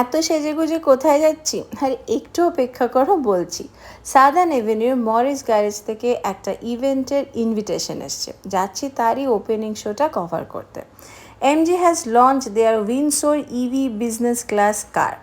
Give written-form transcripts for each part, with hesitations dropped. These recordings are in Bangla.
এত সেজেগুজে কোথায় যাচ্ছি? আর একটু অপেক্ষা করো, বলছি। সাদার্ন এভিনিউর মরিস গ্যারেজ থেকে একটা ইভেন্টের ইনভিটেশন এসছে, যাচ্ছি তারই ওপেনিং শোটা কভার করতে। MG has launch their Windsor EV business class car.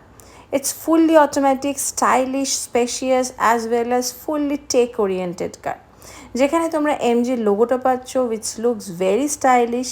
It's fully automatic, stylish, spacious as well as fully tech oriented car. যেখানে তোমরা এমজির লোগোটা পাচ্ছ, which looks very stylish.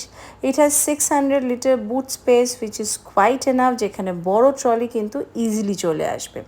It has 600 litre boot space which is quite enough, যেখানে বড় ট্রলি কিন্তু ইজিলি চলে আসবে।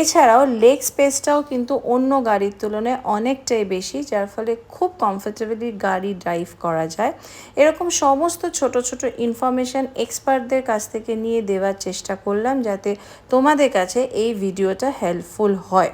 এছাড়াও লেগ স্পেসটাও কিন্তু অন্য গাড়ির তুলনায় অনেকটাই বেশি, যার ফলে খুব কমফোর্টেবলি গাড়ি ড্রাইভ করা যায়। এরকম সমস্ত ছোট ছোট ইনফরমেশান এক্সপার্টদের কাছ থেকে নিয়ে দেওয়ার চেষ্টা করলাম, যাতে তোমাদের কাছে এই ভিডিওটা হেল্পফুল হয়।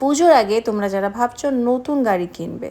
পুজোর আগে তোমরা যারা ভাবছো নতুন গাড়ি কিনবে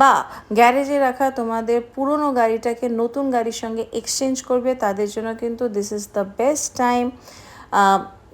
বা গ্যারেজে রাখা তোমাদের পুরনো গাড়িটাকে নতুন গাড়ির সঙ্গে এক্সচেঞ্জ করবে, তাদের জন্য কিন্তু this is the best time.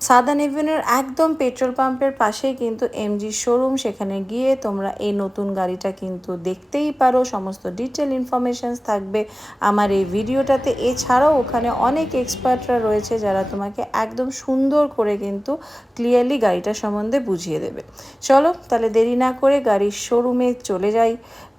Southern এভিনিউর একদম পেট্রোল পাম্পের পাশেই কিন্তু এমজি শোরুম, সেখানে গিয়ে তোমরা এই নতুন গাড়িটা কিন্তু দেখতেই পারো। সমস্ত ডিটেল ইনফরমেশানস থাকবে আমার এই ভিডিওটাতে। এছাড়াও ওখানে অনেক এক্সপার্টরা রয়েছে যারা তোমাকে একদম সুন্দর করে কিন্তু ক্লিয়ারলি গাড়িটা সম্বন্ধে বুঝিয়ে দেবে। চলো তাহলে দেরি না করে গাড়ির শোরুমে চলে যাই।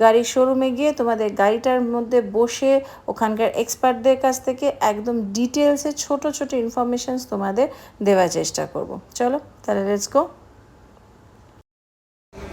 গাড়ির শোরুমে গিয়ে তোমাদের গাড়িটার মধ্যে বসে ওখানকার এক্সপার্টদের কাছ থেকে একদম ডিটেলসে ছোট ছোট ইনফরমেশানস তোমাদের দেওয়ার চেষ্টা করব। চলো তাহলে let's go.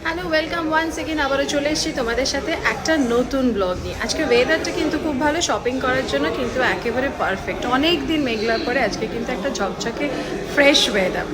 Hello, welcome once again. আবারও চলে এসেছি তোমাদের সাথে একটা নতুন ব্লগ নিয়ে। আজকে ওয়েদারটা কিন্তু খুব ভালো, শপিং করার জন্য কিন্তু একেবারে পারফেক্ট। অনেক দিন মেঘলার পরে আজকে কিন্তু একটা ঝকঝকে ফ্রেশ ওয়েদার।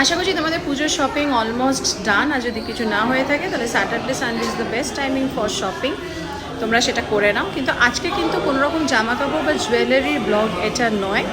আশা করছি তোমাদের পুজোর শপিং অলমোস্ট ডান। আর যদি কিছু না হয়ে থাকে তাহলে Saturday Sunday is the best timing for shopping, তোমরা সেটা করে নাও। কিন্তু আজকে কিন্তু কোনোরকম জামা কাপড় বা জুয়েলারির ব্লগ এটা নয়।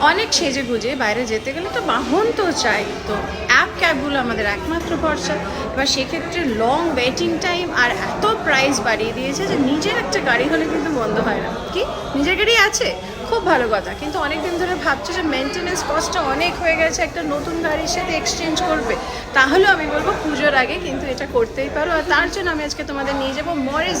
অনেক সেজে গুজে বাইরে যেতে গেলে তো বাহন তো চাই, তো অ্যাপ ক্যাবগুলো আমাদের একমাত্র ভরসা। এবার সেক্ষেত্রে লং ওয়েটিং টাইম আর এত প্রাইস বাড়িয়ে দিয়েছে যে নিজের একটা গাড়ি হলে কিন্তু বন্ধ হয় না। কি নিজের গাড়ি আছে? খুব ভালো কথা, কিন্তু অনেক দিন ধরে ভাবছো যে মেনটেনেন্স কস্টটা অনেক হয়ে গেছে, একটা নতুন গাড়ির সাথে এক্সচেঞ্জ করবে, তাহলেও আমি বলবো পুজোর আগে কিন্তু এটা করতেই পারো। আর তার জন্য আমি আজকে তোমাদের নিয়ে যাবো মরিস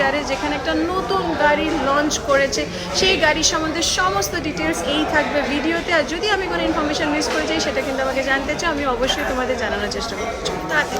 গ্যারেজ, যেখানে একটা নতুন গাড়ি লঞ্চ করেছে। সেই গাড়ির সম্বন্ধে সমস্ত ডিটেলস এই থাকবে ভিডিওতে। আর যদি আমি কোনো ইনফরমেশন মিস করে যাই সেটা কিন্তু আমাকে জানতে চাও, আমি অবশ্যই তোমাদের জানানোর চেষ্টা করছি। তাতে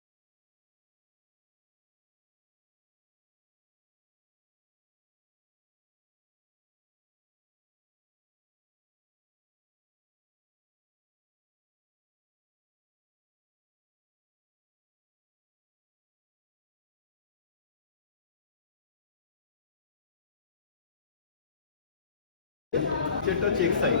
এটা চেক সাইড,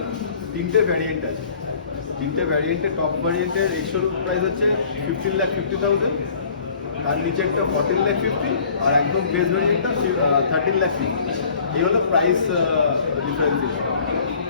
তিনটে ভ্যারিয়েন্ট আছে। তিনটে ভ্যারিয়েন্টে টপ ভ্যারিয়েন্টের এক্সোর প্রাইস হচ্ছে 15,50,000, তার নিচেরটা 14,50,000 আর একদম বেস ভ্যারিয়েন্টটা 13,50,000। এই হলো প্রাইস ডিফারেন্সিয়েশন।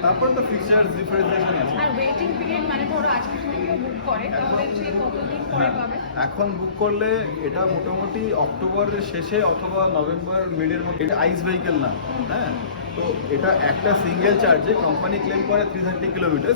তারপর তো ফিচার্স ডিফারেন্সিয়েশন আছে। আর ওয়েটিং পিরিয়ড মানে ধরো আজকে যদি কেউ বুক করে তাহলে সে কতদিন পরে পাবে? এখন বুক করলে এটা মোটামুটি অক্টোবরের শেষে অথবা নভেম্বর মিডের মধ্যে। এটা আইস ভেহিকেল না, হ্যাঁ, তো এটা একটা সিঙ্গেল চার্জে কোম্পানি ক্লেম করে 330 কিলোমিটার,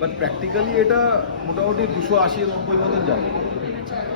বাট প্র্যাকটিক্যালি এটা মোটামুটি 280-90 মতন যাবে।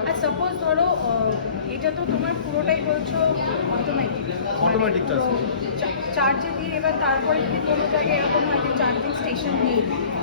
আর সাপোজ ধরো এটা তো তোমার পুরোটাই বলছো অটোমেটিক চার্জে দিয়ে, এবার তারপরে যদি কোনো জায়গায় এরকম হয় যে চার্জিং স্টেশন নেই,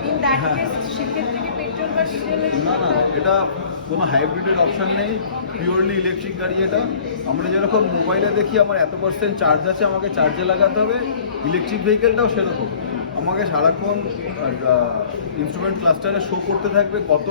ইন দ্যাট কেস সেক্ষেত্রে কি পেট্রোল বা ডিজেলের? না না, এটা কোনো হাইব্রিডের অপশান নেই, পিওরলি ইলেকট্রিক গাড়ি এটা। আমরা যেরকম মোবাইলে দেখি আমার এত % চার্জ আছে, আমাকে চার্জে লাগাতে হবে, ইলেকট্রিক ভেহিকেলটাও সেরকম। আমাকে সারাক্ষণ ইনস্ট্রুমেন্ট ক্লাস্টারে শো করতে থাকবে কত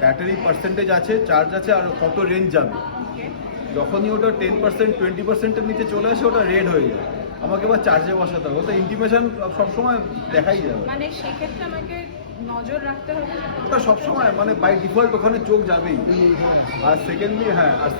ব্যাটারি পার্সেন্টেজ আছে, চার্জ আছে, আর কত রেঞ্জ যাবে। যখনই ওটা 10% 20%-এর নিচে চলে আসে ওটা রেড হয়ে যায়, আমাকে এবার চার্জে বসাতে হবে। ওটা ইন্টিমেশন সবসময় দেখাই যাবে, মানে সেক্ষেত্রে আমাকে নজর রাখতে হবে ওটা সবসময় মানে বাই ডিফল্ট ওখানে চোখ যাবেই। আর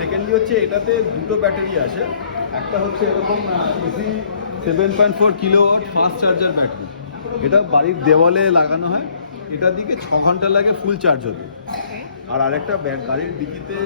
সেকেন্ডলি হচ্ছে এটাতে দুটো ব্যাটারি আসে। একটা হচ্ছে এরকম AC 7.4 kilowatt fast charger battery, এটা বাড়ির দেওয়ালে লাগানো হয়। এটা দিকে 6 ঘন্টা লাগে ফুল চার্জ হতে। আর আরেকটা গাড়ির ডিকিতে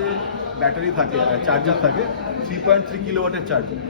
ব্যাটারি থাকে, চার্জার থাকে 3.3 কিলোওয়াটের চার্জার,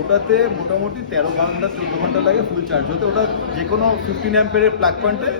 ওটাতে মোটামুটি 13 ঘন্টা 14 ঘন্টা লাগে ফুল চার্জ হতে। ওটা যে কোনো 15 অ্যাম্পিয়ারের প্লাগ পয়েন্টে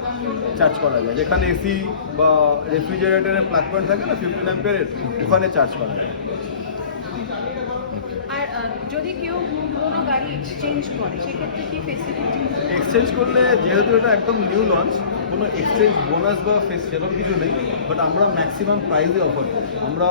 চার্জ করা যায়, যেখানে এসি বা রেফ্রিজারেটরের প্লাগ পয়েন্ট থাকে না 15 অ্যাম্পিয়ারের, ওখানে চার্জ করা যায়। আর যদি কেউ কোনো গাড়ি এক্সচেঞ্জ করে সেক্ষেত্রে কি ফেসিলিটি? এক্সচেঞ্জ করলে যেহেতু এটা একদম নিউ লঞ্চ, কোনো এক্সচেঞ্জ বোনাস বা সেরকম কিছু নেই, বাট আমরা ম্যাক্সিমাম প্রাইসে অফার করি। আমরা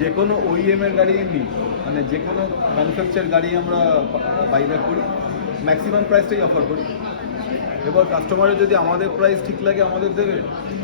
যে কোনো OEM এর গাড়ি নিই, মানে যে কোনো ম্যানুফ্যাকচার গাড়ি আমরা বাইব্যাক করি, ম্যাক্সিমাম প্রাইসটাই অফার করি। এবার কাস্টমারের যদি আমাদের প্রাইস ঠিক লাগে আমাদের দেবে,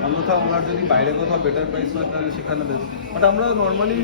অন্যথা ওনার যদি বাইরে কোথাও বেটার প্রাইস হয় তাহলে সেখানে দেবে। বাট আমরা নর্মালি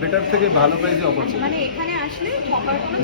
বেটার থেকে ভালো প্রাইসে অফার করি। মানে এখানে আসলে ঠকার কোনো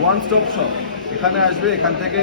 ওয়ান স্টপ শপ। এখানে আসবে, এখান থেকে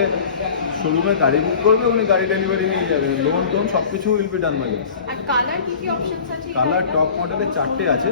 শোরুমে গাড়ি বুক করবে, উনি গাড়ি ডেলিভারি নিয়ে যাবে, লোন টোন সব কিছু will be done by us. আর কালার কি কি অপশনস আছে? কালার টপ মডেলে 4টে আছে,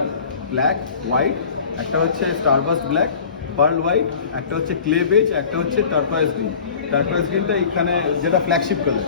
ব্ল্যাক, হোয়াইট, একটা হচ্ছে স্টারবাস্ট ব্ল্যাক, পার্ল হোয়াইট, একটা হচ্ছে ক্লে বেজ, একটা হচ্ছে টারকোয়েজ গ্রিন। টারকোয়েজ গ্রিনটা এখানে যেটা ফ্ল্যাগশিপ কালার।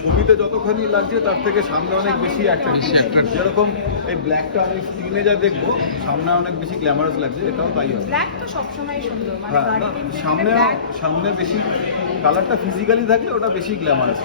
ছবিতে যতখানি লাগছে তার থেকে সামনে অনেক বেশি অ্যাট্রাক্টিভ। যেরকম এই ব্ল্যাকটা আমি স্ক্রিনে যা দেখবো, সামনে অনেক বেশি গ্ল্যামারাস লাগছে, এটাও তাই হবে। ব্ল্যাক তো সবসময় সুন্দর, মানে হ্যাঁ, গাড়ি না, কিনতে গেলে black সামনে বেশি কালারটা ফিজিক্যালি থাকলে ওটা বেশি গ্ল্যামারাস।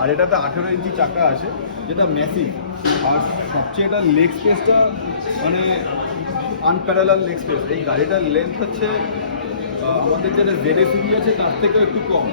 আর এটাতে 18 ইঞ্চি চাকা আছে, যেটা ম্যাসিভ। আর সবচেয়ে এটা লেগ স্পেসটা মানে আনপ্যারালাল লেগ স্পেস। এই গাড়িটার লেন্থ হচ্ছে আমাদের যেটা ZSUV আছে তার থেকেও একটু কম,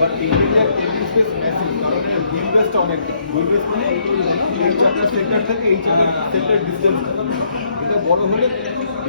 বাট ইন্টেরিয়ার স্পেস ম্যাসিভ। কারণ হুইল বেসটা অনেক, হুইল বেস মানে এই চাকার সেন্টার থেকে এই চাকার সেন্টার ডিস্টেন্স, এটা বড় হলে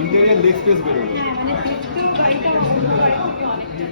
ইন্টেরিয়ার লেগ স্পেস বেরোবে। মানে দেখতেও গাড়িটা অন্য গাড়ি থেকে অনেকটা।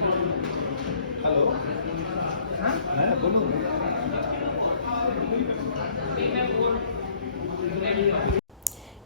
হ্যালো, হ্যাঁ বলুন।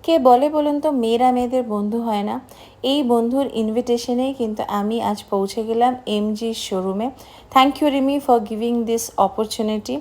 কে বলে বলুন তো, মেয়েরা মেয়েদের বন্ধু হয় না? এই বন্ধুর ইনভিটেশনেই কিন্তু আমি আজ পৌঁছে গেলাম MG's শোরুমে। Thank you Rimi for giving this opportunity,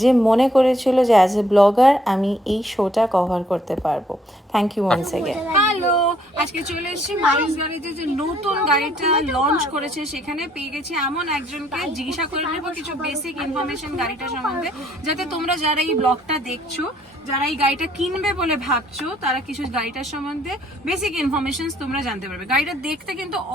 যে মনে করেছিল যে অ্যাজ এ ব্লগার আমি এই শোটা কভার করতে পারবো। Thank you once again. Hello, আজকে চলে এসেছি মরিস গাড়িতে, যে নতুন গাড়িটা লঞ্চ করেছে সেখানে পেয়ে গেছি এমন একজনকে। জিজ্ঞাসা করে নেবো কিছু বেসিক ইনফরমেশন গাড়িটা সম্বন্ধে, যাতে তোমরা যারা এই ব্লগটা দেখছো, যারা এই গাড়িটা কিনবে বলে ভাবছো, তারা কিছু গাড়িটার সম্বন্ধে বেসিক ইনফরমেশন তোমরা জানতে পারবে। গাড়িটা দেখতে কিন্তু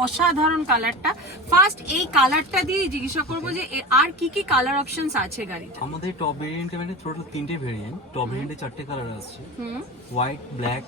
অসাধারণ কালারটা। ফার্স্ট এই কালারটা দিয়ে জিজ্ঞাসা করবো যে আর কি কি কালার অপশনস আছে গাড়িটা। আমাদের টপ ভেরিয়েন্টে মানে টোটাল 3টে ভেরিয়েন্ট। টপ ভেরিয়েন্টে 4টে কালার আসছে, white, black,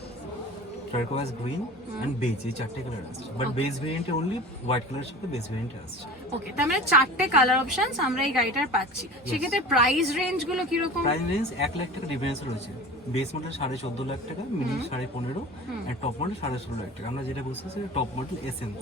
turquoise green and beige, এই 4টে কালার আসছে। বাট বেজ ভেরিয়েন্টে অনলি হোয়াইট কালারের সাথে বেজ ভেরিয়েন্টে আসছে। ওকে, তার মানে 4টে কালার অপশনস আমরা এই গাড়িটার পাচ্ছি। সেক্ষেত্রে প্রাইস রেঞ্জ গুলো কিরকম? প্রাইস রেঞ্জ 1 লাখ টাকা ডিফারেন্স রয়েছে। বেস মডেল 14.5 লাখ টাকা, মিনি 15.5, আর টপ মডেল 16.5 লাখ টাকা। আমরা যেটা বলছি সেটা টপ মডেল এসেন্স।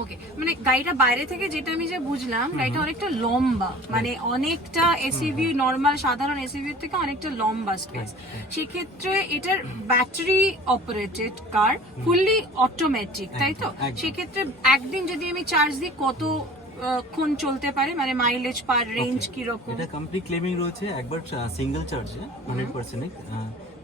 ওকে, মানে গাড়িটা বাইরে থেকে যেটা আমি যে বুঝলাম, গাড়িটা অনেকটা লম্বা, মানে অনেকটা এসইভি, নরমাল সাধারণ এসইভির থেকে অনেকটা লম্বা স্পেস। সেক্ষেত্রে এটার ব্যাটারি অপারেটেড কার, ফুললি অটোমেটিক, তাই তো? সেক্ষেত্রে একদিন যদি আমি চার্জ দিই কতক্ষণ চলতে পারে, মানে মাইলেজ পার রেঞ্জ কিরকম? এটা কমপ্লিট ক্লেমিং রয়েছে একবার সিঙ্গেল চার্জে 100%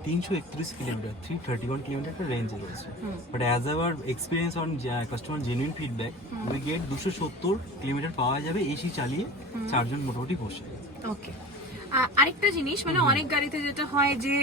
331 কিলোমিটার, 331 কিলোমিটার একটা রেঞ্জ রয়েছে। But as our experience on customer genuine feedback, we get 270 kilometre পাওয়া যাবে এসি চালিয়ে, চারজন মোটামুটি বসে। ওকে, আরেকটা জিনিস, মানে অনেক গাড়িতে যেটা হয় যে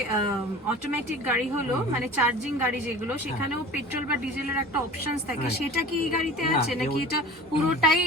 অটোমেটিক গাড়ি হলো, মানে চার্জিং গাড়ি যেগুলো, সেখানেও পেট্রোল বা ডিজেলের একটা অপশনস থাকে, সেটা কি এই গাড়িতে আছে নাকি এটা পুরোটাই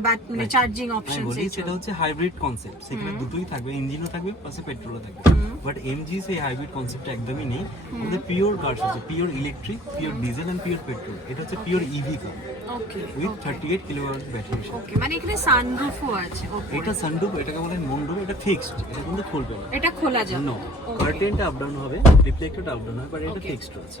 মানে চার্জিং অপশনস? সেটা হচ্ছে হাইব্রিড কনসেপ্ট, সেখানে দুটোই থাকবে, ইঞ্জিনও থাকবে প্লাস পেট্রোলও থাকবে। বাট এমজি সেই হাইব্রিড কনসেপ্টটা একদমই নেই। আমাদের পিওর কার্স আছে, pure electric, pure diesel and pure petrol. এটা হচ্ছে pure EV car okay, with 38 kilowatt battery. Okay, মানে এখানে সানরুফও আছে। ওকে, এটা সানরুফ, এটাকে বলে মন্ডপ, এটা ফিক্সড, এটা কিন্তু খুলবে না। এটা খোলা যাবে? নো, কার্টেনটা আপ ডাউন হবে, রিফ্লেক্টরটা আপ ডাউন হবে, বাট এটা ফিক্সড আছে।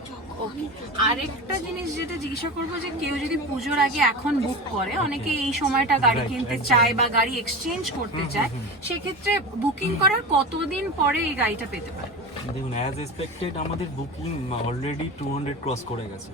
ওকে, আরেকটা জিনিস যেটা জিজ্ঞাসা করবো, যে কেউ যদি পুজোর আগে এখন বুক করে, অনেকে এই সময়টা গাড়ি কিনতে চায় বা গাড়ি এক্সচেঞ্জ করতে চায়, সেক্ষেত্রে বুকিং করার কতদিন পরে এই গাড়িটা পেতে পারে? দেখুন, অ্যাজ এক্সপেক্টেড আমাদের বুকিং অলরেডি 200 ক্রস করে গেছে।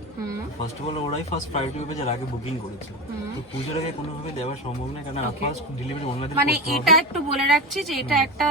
ফার্স্ট অফ অল ওরাই ফার্স্ট প্রায়োরিটি হবে যারা আগে বুকিং করেছে। তো পুজোর আগে কোনোভাবে দেওয়া সম্ভব না, কারণ ফার্স্ট ডেলিভারি ওনাদের মানে করতে হবে। এটা একটু বলে রাখছি যে এটা একটা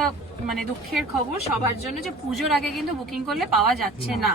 মানে দুঃখের খবর সবার জন্য, যে পুজোর আগে কিন্তু বুকিং করলে পাওয়া যাচ্ছে না।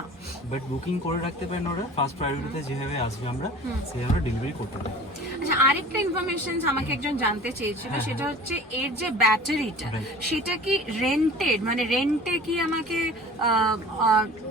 বাট বুকিং করে রাখতে পারেন ওরা, ফার্স্ট প্রায়োরিটিতে যেভাবে আসবে আমরা সেই আমরা ডেলিভারি করতে পারি। আচ্ছা, আরেকটা ইনফরমেশন আমাকে একজন জানতে চেয়েছিল, সেটা হচ্ছে এর যে ব্যাটারিটা, সেটা কি রেন্টেড, মানে রেন্টে কি আমাকে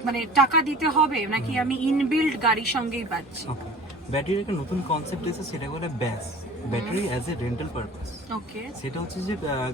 মানে টাকা দিতে হবে, নাকি আমি ইনবিল্ড গাড়ির সঙ্গেই পাচ্ছি? ওকে, ব্যাটারির একটা নতুন কনসেপ্ট এসেছে, সেটা বলে ব্যাস, battery as a rental purpose. Okay, সেটা হচ্ছে যে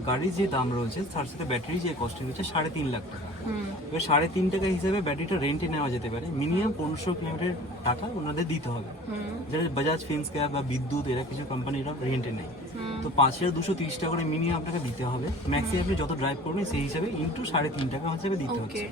গাড়ির যে দাম রয়েছে তার সাথে ব্যাটারি যে কস্টিং হচ্ছে 3.5 লাখ টাকা। এবার 3.5 টাকা হিসাবে ব্যাটারিটা রেন্টে নেওয়া যেতে পারে, মিনিমাম 1500 কিলোমিটার টাকা ওনাদের দিতে হবে। যেটা বাজাজ ফিনস্ক্যাপ বা বিদ্যুৎ এরা কিছু কোম্পানিরা রেন্টে নেয়, তো 5230 টাকা করে মিনিমাম আপনাকে দিতে হবে। ম্যাক্সিমাম আপনি যত ড্রাইভ করবেন সেই হিসাবে ইন্টু 3.5 টাকা হিসাবে দিতে হচ্ছে।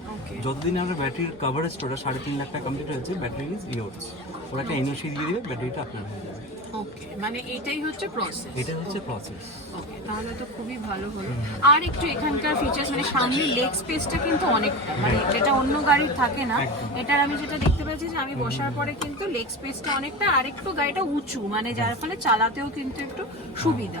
যতদিন আপনার ব্যাটারির কভারেজটা 3.5 লাখ টাকা কমপ্লিট হয়েছে, ব্যাটারি ইজ ইয়োর্স। ওরা একটা এনওসি দিয়ে দিবে, ব্যাটারিটা আপনার হয়ে যাবে। ওকে, মানে এটাই হচ্ছে প্রসেস। এটা হচ্ছে প্রসেস। ওকে, তাহলে তো খুবই ভালো হলো। আর একটু এখানকার ফিচার্স, মানে সামনে লেগ স্পেসটা কিন্তু অনেকটা, মানে যেটা অন্য গাড়ির থাকে না। এটার আমি যেটা দেখতে পাচ্ছি যে আমি বসার পরে কিন্তু লেগ স্পেসটা অনেকটা, আর একটু গাড়িটা উঁচু, মানে যার ফলে চালাতেও কিন্তু একটু সুবিধা।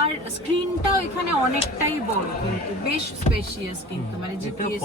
আর স্ক্রিনটাও এখানে অনেকটাই বড়, কিন্তু বেশ স্পেশিয়াস কিন্তু, মানে জিপিএস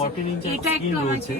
এটা একটু আমাকে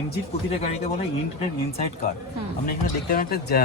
এমজির প্রতিটা গাড়িকে বলা হয় ইন্টারনেট ইনসাইড কার। আমরা এখানে দেখতে পাবেন একটা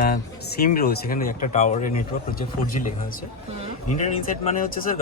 সিম রয়েছে, এখানে একটা টাওয়ারের নেটওয়ার্ক হচ্ছে 4G লেখা আছে। ইন্টারনেট ইনসাইড মানে হচ্ছে স্যার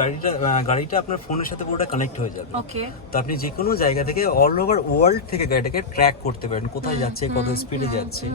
গাড়িটা আপনার ফোনের সাথে পুরোটা কানেক্ট হয়ে যাবে। ওকে, তো আপনি যে কোনো জায়গা থেকে অল ওভার ওয়ার্ল্ড থেকে গাড়িটাকে ট্র্যাক করতে পারেন, কোথায় যাচ্ছে, কত স্পিডে যাচ্ছে।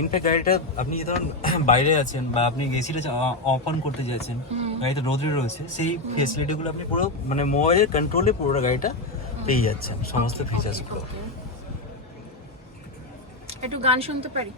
ইনফ্যাক্ট গাড়িটা আপনি ধরুন বাইরে আছেন বা আপনি এসিটা অফ অন করতে যাচ্ছেন, গাড়িতে রোদ্রে রয়েছে, সেই ফেসিলিটিগুলো আপনি পুরো মানে মোবাইলের কন্ট্রোলে পুরো গাড়িটা পেয়ে যাচ্ছেন, সমস্ত ফিচার্সগুলো। একটু গান শুনতে পারি?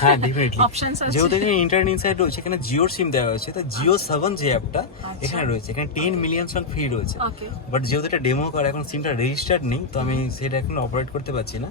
হ্যাঁ, ডেফিনেটলি। অপশনস আছে যেহেতু এখানে ইন্টারনেট ইনসাইড রয়েছে, এখানে জিওর সিম দেওয়া হয়েছে, তো জিও 7 যে অ্যাপটা এখানে রয়েছে, এখানে 10 মিলিয়ন সং ফ্রি রয়েছে। ওকে, বাট যেহেতু এটা ডেমো কার, এখন সিমটা রেজিস্টার্ড নেই, তো আমি সেটা এখন অপারেট করতে পারছি না।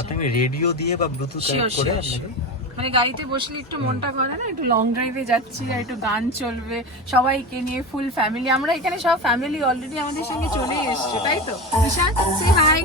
আপনাকে রেডিও দিয়ে বা ব্লুটুথ কানেক্ট করে আপনাকে, মানে গাড়িতে বসলে একটু মনটা করে না, একটু লং ড্রাইভে যাচ্ছি আর একটু গান চলবে, সবাইকে নিয়ে ফুল ফ্যামিলি। আমরা এখানে সব ফ্যামিলি অলরেডি আমাদের সঙ্গে চলে এসেছে, তাই তো? ঈশান, সে হাই।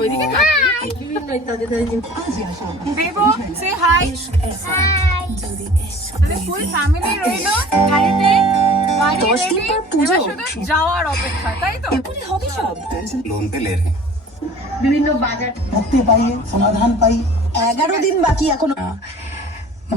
ওইদিকে দেবো, সে হাই। মানে ফুল ফ্যামিলি রইলো গাড়িতে, গাড়ি ready, এবার শুধু যাওয়ার অপেক্ষা, তাই তো? लोन पे ले रहे हैं। বিভিন্ন বাজার মুক্তি পাইয়ে সমাধান পাই। 11 দিন বাকি এখনো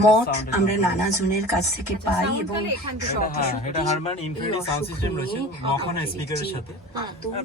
মত আমরা নানা জনের কাছ থেকে পাই এবং তাহলে এখান থেকে হ্যাঁ, এটা হারমান ইনফিনিটি সাউন্ড সিস্টেম রয়েছে, মখানা স্পিকারের সাথে,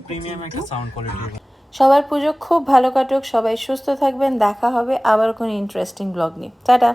প্রিমিয়াম একটা সাউন্ড কোয়ালিটি। সবার পুজো খুব ভালো কাটুক, সবাই সুস্থ থাকবেন। দেখা হবে আবার কোনো ইন্টারেস্টিং ব্লগ নিয়ে। টাটা।